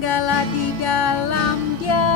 tinggallah di dalam Dia.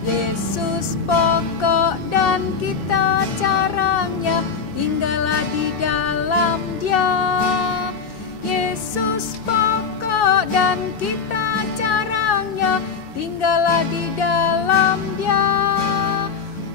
Yesus pokok dan kita caranya, tinggallah di dalam Dia. Yesus pokok dan kita caranya, tinggallah di dalam Dia.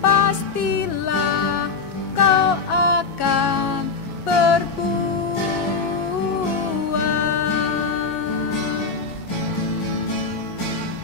Pastilah kau akan berbuah.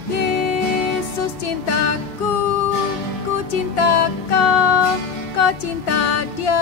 Yesus cintaku, ku cinta kau, kau cinta Dia.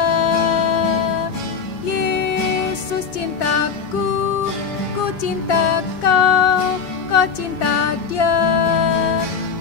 Yesus cintaku, ku cinta kau, kau cinta Dia.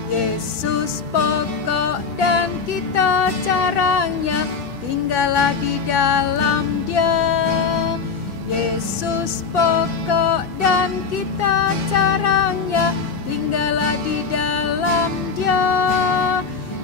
Yesus pokok dan kita caranya, tinggallah di dalam Dia. Yesus pokok dan kita caranya, tinggallah di dalam Dia.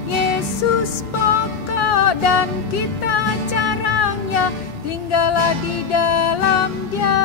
Yesus pokok dan kita caranya, tinggallah di dalam Dia.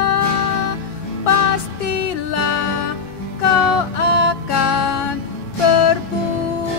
Pastilah kau akan berbuah.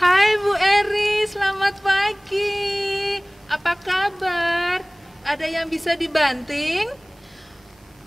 Hai Bu Eri, selamat pagi. Apa kabar? Ada yang bisa dibanting?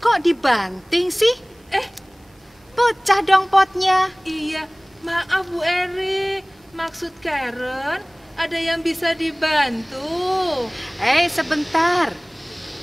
Kok dibanting sih? Pecah dong potnya. Iya, maaf Bu Eri. Maksud Karen, ada yang bisa dibantu. Sebentar.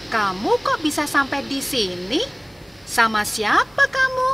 Kamu kok bisa sampai di sini? Sama siapa kamu?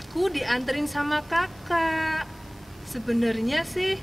Aku dianterin sama kakak. Sebenarnya sih,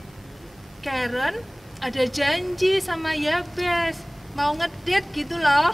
Karen ada janji sama Yabes. Mau ngedate gitu loh.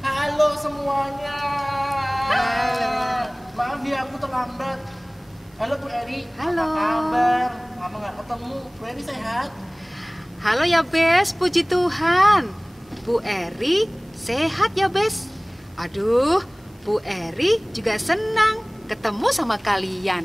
Halo semuanya. Halo. Maaf ya aku terlambat. Halo Bu Eri. Halo. Apa kabar? Lama nggak ketemu. Bu Eri sehat? Halo ya Bes, puji Tuhan. Bu Eri sehat ya Bes. Aduh, Bu Eri juga senang ketemu sama kalian.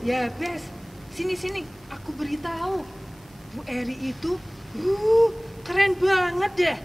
Yabes, sini, aku beritahu. Bu Eri itu, keren banget deh.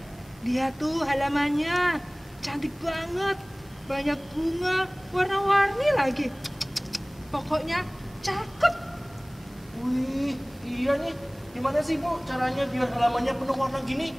Dia tuh halamannya cantik banget. Banyak bunga, warna-warni lagi. Pokoknya cakep. Wih, iya nih. Gimana sih Bu caranya biar halamannya penuh warna gini?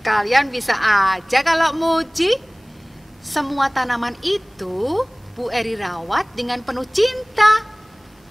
Kalian bisa aja kalau muji. Semua tanaman itu Bu Eri rawat dengan penuh cinta.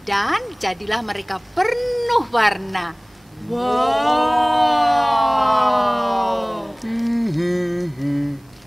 Dan jadilah mereka penuh warna. Wow.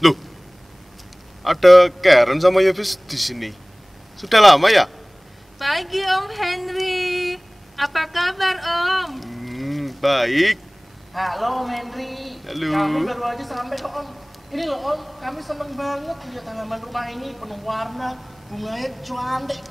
Loh, ada Karen sama Yabes di sini. Sudah lama ya? Pagi Om Henry. Apa kabar Om? Baik. Halo Om Henry. Halo. Kami baru aja sampai kok Om. Ini loh Om, kami seneng banget lihat halaman rumah ini penuh warna. Bunganya cuantik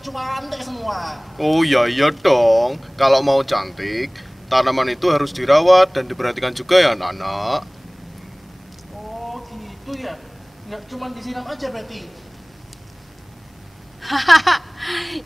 semua. Oh iya dong. Kalau mau cantik, tanaman itu harus dirawat dan diperhatikan juga ya anak-anak. Oh gitu ya. Nggak cuma disiram aja berarti.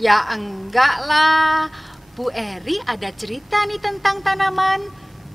Ya enggak lah. Bu Eri ada cerita nih tentang tanaman.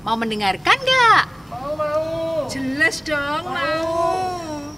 Mau mendengarkan nggak? Mau. Jelas dong mau.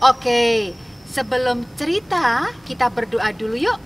Oke, sebelum cerita kita berdoa dulu yuk.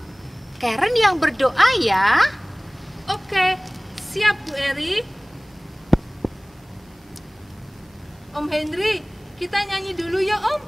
Karen yang berdoa ya. Oke, siap Bu Eri. Om Henry, kita nyanyi dulu ya Om.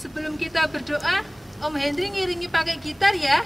Sebelum kita berdoa, Om Henry ngiringi pakai gitar ya.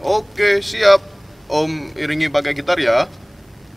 Oke, siap. Om iringi pakai gitar ya.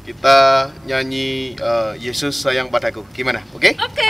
Kita nyanyi Yesus sayang padaku. Gimana? Oke? Oke.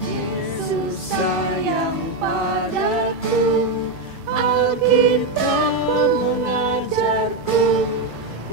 Yesus sayang padaku, Alkitab mengajarku,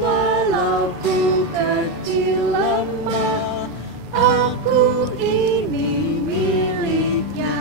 walau ku kecil lemah, aku ini miliknya.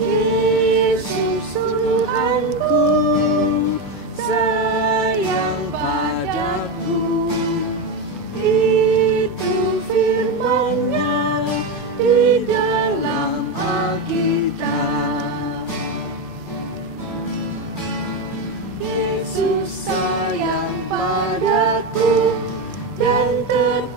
Yesus Tuhanku,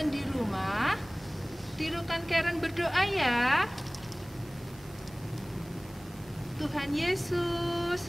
teman-teman di rumah, tirukan Karen berdoa ya. Tuhan Yesus,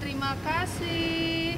terima kasih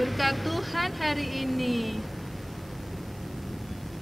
berkat Tuhan hari ini.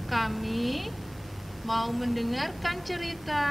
Kami mau mendengarkan cerita.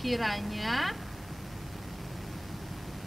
Kiranya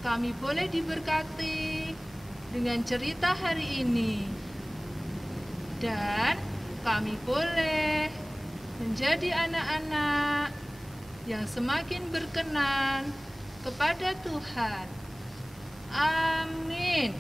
kami boleh diberkati dengan cerita hari ini. Dan kami boleh menjadi anak-anak yang semakin berkenan kepada Tuhan. Amin.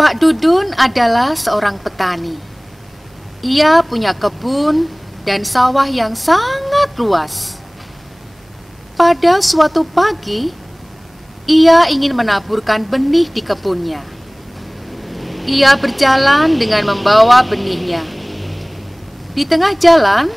Pak Dudun adalah seorang petani. Ia punya kebun dan sawah yang sangat luas. Pada suatu pagi, ia ingin menaburkan benih di kebunnya. Ia berjalan dengan membawa benihnya. Di tengah jalan,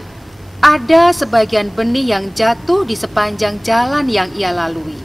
ada sebagian benih yang jatuh di sepanjang jalan yang ia lalui.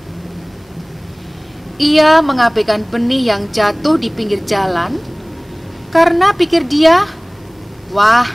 Ia mengabaikan benih yang jatuh di pinggir jalan karena pikir dia, wah,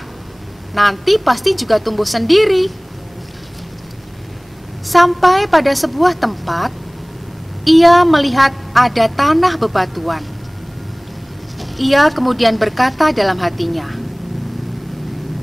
nanti pasti juga tumbuh sendiri. Sampai pada sebuah tempat, ia melihat ada tanah bebatuan. Ia kemudian berkata dalam hatinya,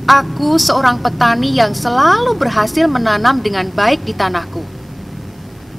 "Aku seorang petani yang selalu berhasil menanam dengan baik di tanahku.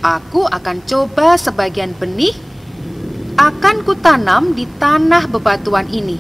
Aku akan coba sebagian benih akan kutanam di tanah bebatuan ini."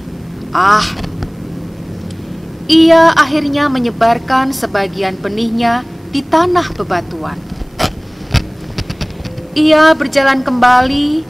Ia akhirnya menyebarkan sebagian benihnya di tanah bebatuan. Ia berjalan kembali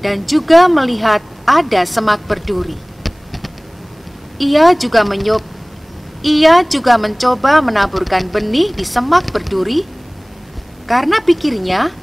dan juga melihat ada semak berduri. Ia juga mencoba menaburkan benih di semak berduri karena pikirnya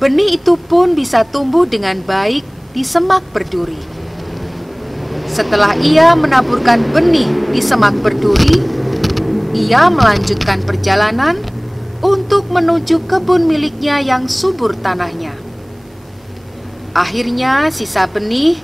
benih itu pun bisa tumbuh dengan baik di semak berduri. Setelah ia menaburkan benih di semak berduri, ia melanjutkan perjalanan untuk menuju kebun miliknya yang subur tanahnya. Akhirnya sisa benih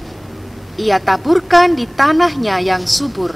ia taburkan di tanahnya yang subur.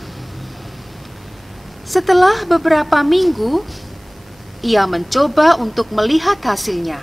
Setelah beberapa minggu, ia mencoba untuk melihat hasilnya.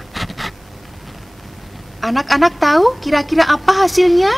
Anak-anak tahu kira-kira apa hasilnya?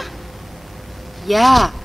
Ya,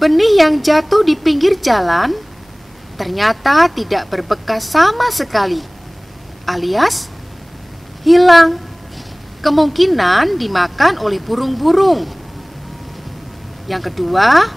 benih yang jatuh di pinggir jalan ternyata tidak berbekas sama sekali, alias hilang. Kemungkinan dimakan oleh burung-burung. Yang kedua,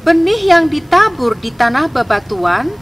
benih yang ditabur di tanah bebatuan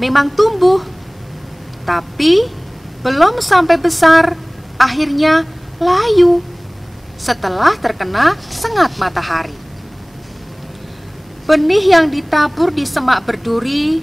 memang tumbuh, tapi belum sampai besar, akhirnya layu setelah terkena sengat matahari. Benih yang ditabur di semak berduri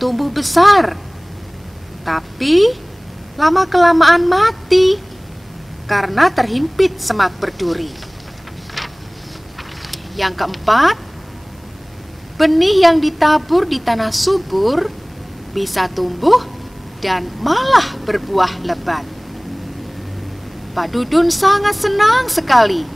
tumbuh besar, tapi lama-kelamaan mati karena terhimpit semak berduri. Yang keempat, benih yang ditabur di tanah subur bisa tumbuh dan malah berbuah lebat. Pak Dudun sangat senang sekali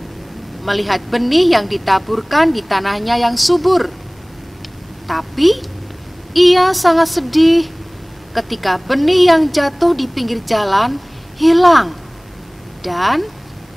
melihat benih yang ditaburkan di tanahnya yang subur. Tapi ia sangat sedih ketika benih yang jatuh di pinggir jalan hilang dan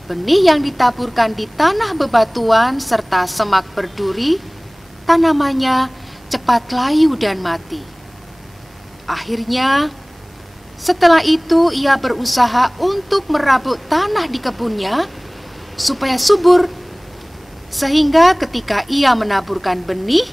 benih yang ditaburkan di tanah bebatuan serta semak berduri, tanamannya cepat layu dan mati. Akhirnya, setelah itu ia berusaha untuk merabuk tanah di kebunnya supaya subur, sehingga ketika ia menaburkan benih,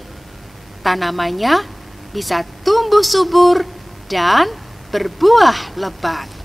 tanamannya bisa tumbuh subur dan berbuah lebat.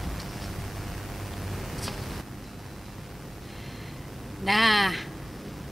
Nah,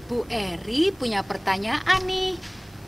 Bu Eri punya pertanyaan nih.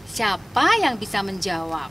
Siapa yang bisa menjawab?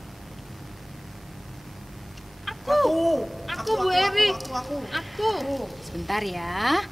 Aku Bu Eri. Aku. Sebentar ya.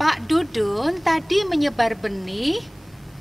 Pak Dudun tadi menyebar benih,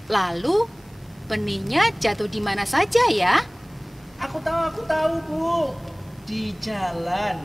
lalu benihnya jatuh di mana saja ya? Aku tahu Bu. Di jalan,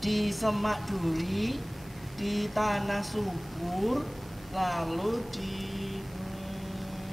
di semak duri, di tanah subur, lalu di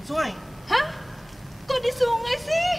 sungai. Hah? Kok di sungai sih?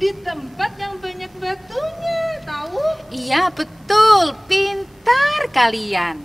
Di tempat yang banyak batunya, tahu? Iya, betul. Pintar kalian.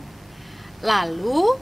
Lalu,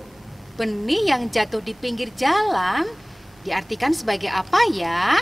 benih yang jatuh di pinggir jalan diartikan sebagai apa ya?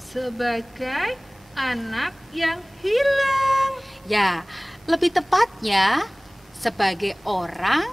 Sebagai anak yang hilang. Ya, lebih tepatnya sebagai orang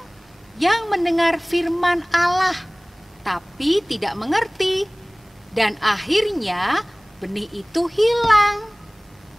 yang mendengar firman Allah tapi tidak mengerti, dan akhirnya benih itu hilang.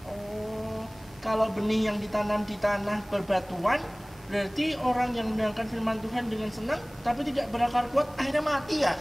Oh, kalau benih yang ditanam di tanah berbatuan, berarti orang yang mendengarkan firman Tuhan dengan senang tapi tidak berakar kuat akhirnya mati ya?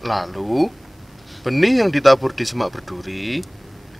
Lalu, benih yang ditabur di semak berduri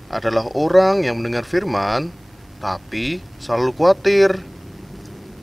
adalah orang yang mendengar firman tapi selalu khawatir,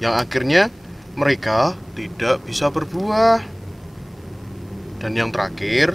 yang akhirnya mereka tidak bisa berbuah. Dan yang terakhir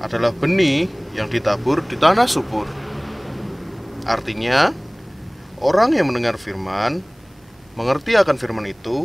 adalah benih yang ditabur di tanah subur. Artinya, orang yang mendengar firman, mengerti akan firman itu,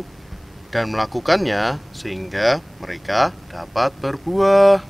dan melakukannya sehingga mereka dapat berbuah.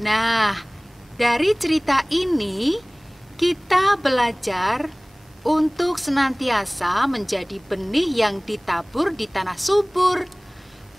Nah, dari cerita ini kita belajar untuk senantiasa menjadi benih yang ditabur di tanah subur.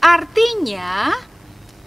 Artinya,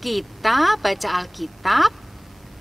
kita baca Alkitab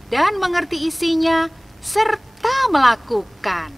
dan mengerti isinya serta melakukan.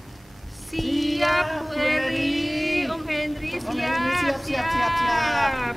Siap, Bu Heri. Om Henry, siap.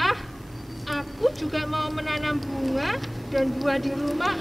Ah, aku juga mau menanam bunga dan buah di rumah.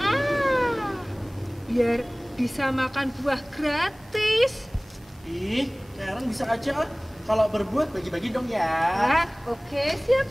Biar bisa makan buah gratis. Ih, Karen bisa aja. Kalau berbuat bagi-bagi dong ya. Oke, siap.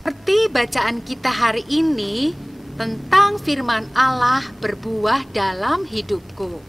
Seperti bacaan kita hari ini tentang firman Allah berbuah dalam hidupku,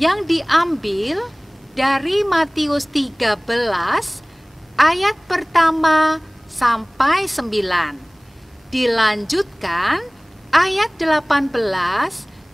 yang diambil dari Matius 13 ayat pertama sampai 9. Dilanjutkan ayat 18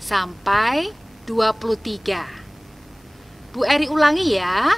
sampai 23. Bu Eri ulangi ya.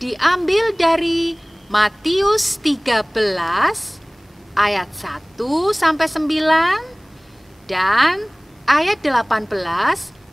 Diambil dari Matius 13 ayat 1 sampai 9 dan ayat 18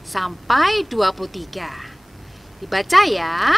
sampai 23. Dibaca ya.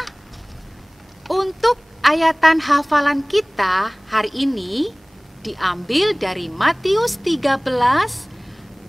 Untuk ayatan hafalan kita hari ini diambil dari Matius 13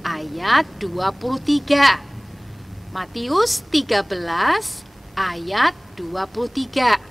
ayat 23. Matius 13 ayat 23.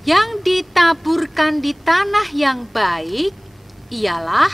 Yang ditaburkan di tanah yang baik ialah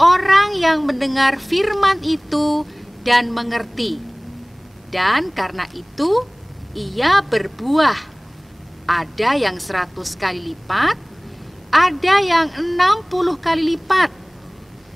orang yang mendengar firman itu dan mengerti. Dan karena itu ia berbuah. Ada yang 100 kali lipat, ada yang 60 kali lipat,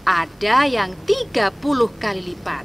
ada yang 30 kali lipat.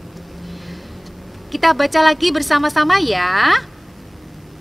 Kita baca lagi bersama-sama ya.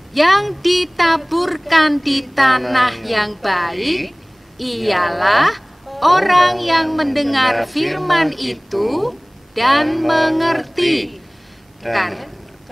Yang ditaburkan di tanah yang baik ialah orang yang mendengar firman itu dan mengerti.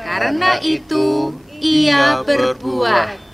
Karena itu ia berbuah.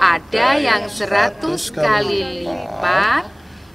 Ada yang 100 kali lipat,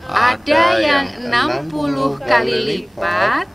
ada yang 60 kali lipat,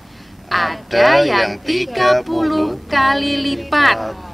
ada yang 30 kali lipat.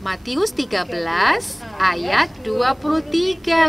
Matius 13 ayat 23.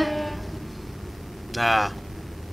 Nah,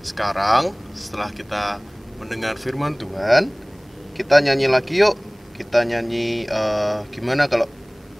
sekarang setelah kita mendengar firman Tuhan, kita nyanyi lagi yuk. Kita nyanyi gimana kalau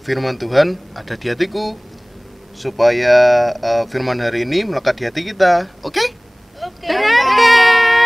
firman Tuhan ada di hatiku, supaya firman hari ini melekat di hati kita. Oke? Berangkat.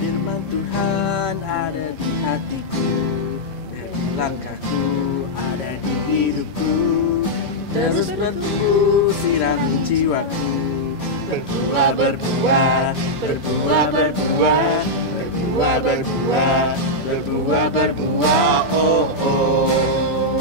Firman Tuhan ada di hatiku, dari langkahku ada di hidupku. Terus bertumbuh sirami jiwaku, berbuah, berbuah, berbuah, berbuah, berbuah, berbuah, berbuah, berbuah, oh, oh.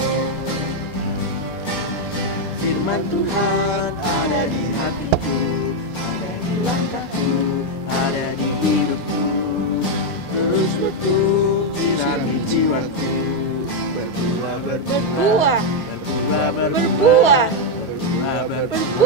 Firman Tuhan ada di hatiku, ada di langkahku, ada di hidupku. Terus bertumbuh sirami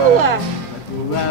berbuah.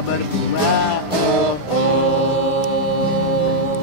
Berbuah, oh oh.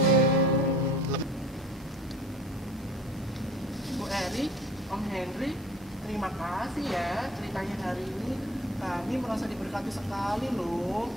Bu Eri, Om Henry, terima kasih ya ceritanya hari ini. Kami merasa diberkati sekali loh.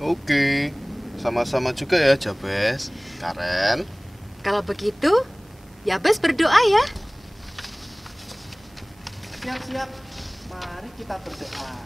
Oke, sama-sama juga ya Jabes, Karen. Kalau begitu, Yabes berdoa ya. Siap-siap, mari kita berdoa.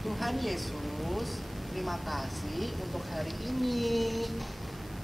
Tuhan Yesus, terima kasih untuk hari ini.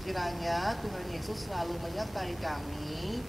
Kiranya Tuhan Yesus selalu menyertai kami,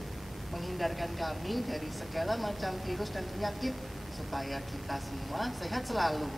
menghindarkan kami dari segala macam virus dan penyakit, supaya kita semua sehat selalu.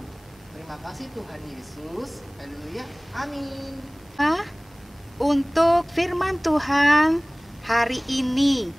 Terima kasih Tuhan Yesus. Haleluya. Amin. Untuk firman Tuhan hari ini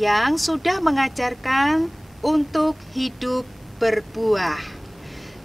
yang sudah mengajarkan untuk hidup berbuah.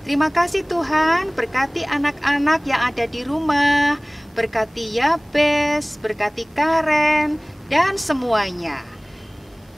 Terima kasih Tuhan, berkati anak-anak yang ada di rumah, berkati Yabes, berkati Karen, dan semuanya.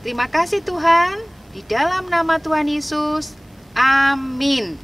Terima kasih Tuhan, di dalam nama Tuhan Yesus, amin.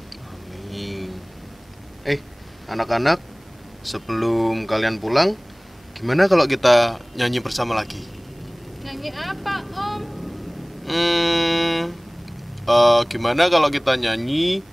Amin. Anak-anak, sebelum kalian pulang, gimana kalau kita nyanyi bersama lagi? Nyanyi apa, Om? Gimana kalau kita nyanyi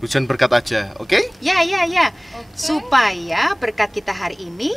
hujan berkat aja, oke? Ya. Oke. Supaya berkat kita hari ini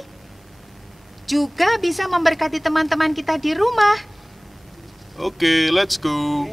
juga bisa memberkati teman-teman kita di rumah. Oke, let's go.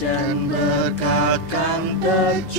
Hujan berkat kan tercurah,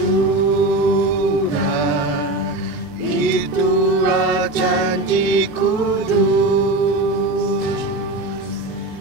itulah janji kudus.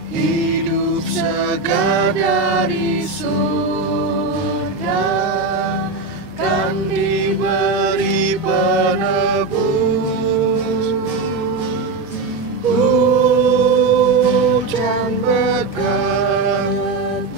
Hidup segar dari surga kan diberi penebus. Hujan berkat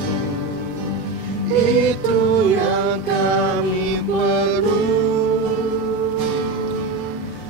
itu yang kami perlu,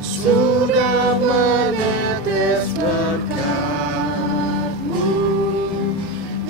sudah menetes berkat-Mu,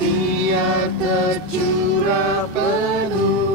biar tercurah penuh.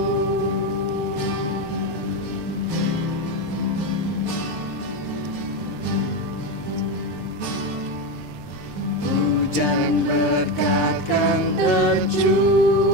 Hujan berkat kan tercurah,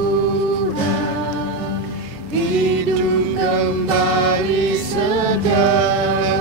hidup kembali segar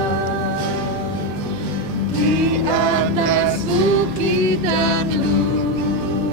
di atas bukit dan lurah,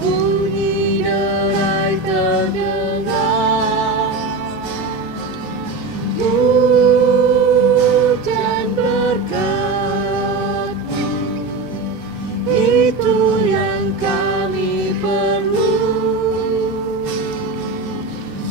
bunyi derai terdengar. Hujan berkat-Mu, itu yang kami perlu,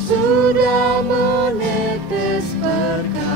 sudah menetes berkat-Mu,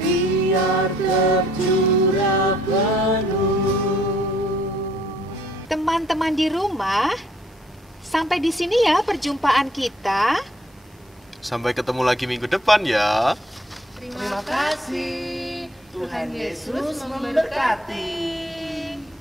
biar tercurah penuh. Teman-teman di rumah, sampai di sini ya perjumpaan kita. Sampai ketemu lagi minggu depan ya. Terima kasih. Tuhan Yesus memberkati.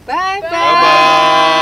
Bye-bye. Bye-bye.